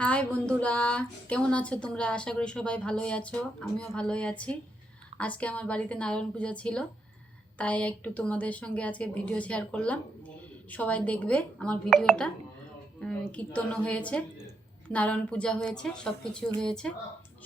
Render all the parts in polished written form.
High বন্ধুরা, কেমন আছো তোমরা? আশা করি সবাই ভালোই আছো, আমিও ভালোই আছি। আজকে আমার বাড়িতে নারায়ণ পূজা ছিল, তাই একটু তোমাদের সঙ্গে আজকে ভিডিও শেয়ার করলাম। সবাই দেখবে আমার ভিডিওটা। কীর্তনও হয়েছে, নারায়ণ পূজা হয়েছে, সব কিছু হয়েছে,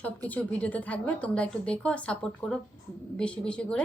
সব কিছু ভিডিওতে থাকবে। তোমরা একটু দেখো, সাপোর্ট করো, বেশি বেশি করে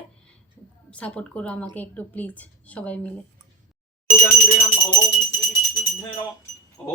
সাপোর্ট করো আমাকে একটু প্লিজ, সবাই মিলে।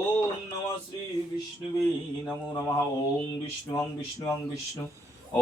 ओम नमः श्री विष्णुवे नमो नमः। ओम विष्णुं विष्णुं विष्णु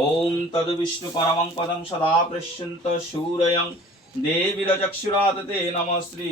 ओम तद विष्णु परमं पदं सदा पश्यन्त शूरयं देवीरचक्षुरातते नमः श्री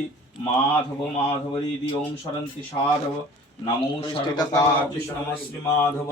माधव माधवरीति ओम शरन्ति साधव नमो सर्वकार्य नमः श्री माधव।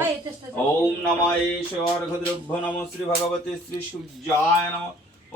ओम नमः ईश्वरघद्रभ्य नमः श्री भगवते श्री सूर्याय नमः।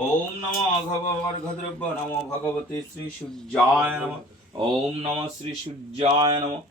ओम नमः अघवर्घद्रभ्य नमो भगवते श्री सूर्याय नमः। ओम नमः श्री सूर्याय नमः।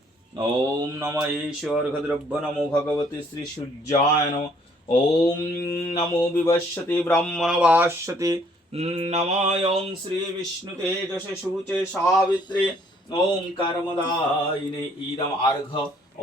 ओम नमः ईश्वरघद्रभ्य नमो भगवते श्री सूर्याय नमः। ओम नमो विवस्यते ब्रह्मणवास्यते नमः। ओं श्री विष्णु तेजसे शुचे सावित्रे ओं कर्मदायिने इदम् अर्घ।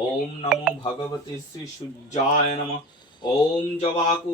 ओम नमो भगवते श्री सूर्याय नमः। ओम जवाकु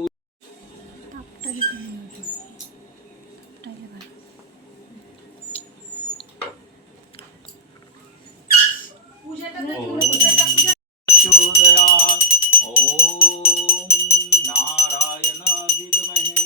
नारायण विद्महे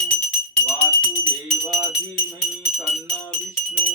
वासुदेवा धीमहि तन्नो विष्णु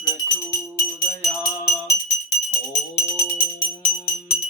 प्रचोदयात्। ओम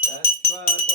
तत्सत्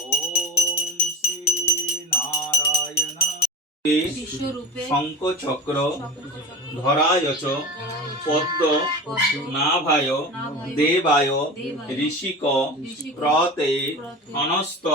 ओम श्री नारायण शंख चक्र धराय च पद्म नाभाय देवाय ऋषिक प्रते अनस्त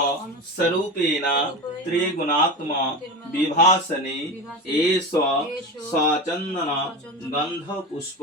स्वरूपेण त्रिगुणात्म विभासने एष सचंदन गंध पुष्प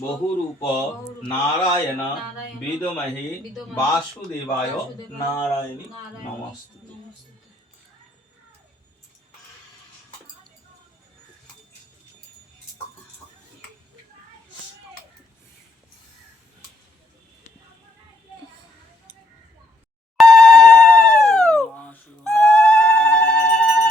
बहुरूप नारायण विद्महे वासुदेवाय नारायणी नमस्ते।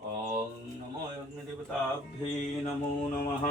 ओम नमो अग्निदेवताभ्ये नमो नमः।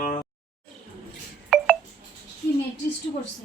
কি নেট্রিস্ট করছে?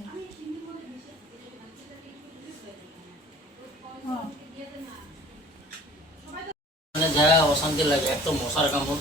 মানে যা অশান্তি লাগে, একটা মশার কামড়,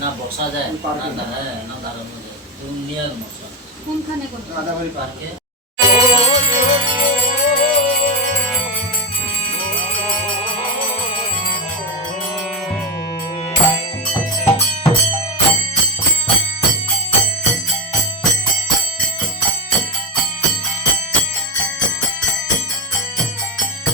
না বসা যায় না না দাঁড়ানো যায়, দুনিয়ার মশা। কোনখানে করতে? পার্কে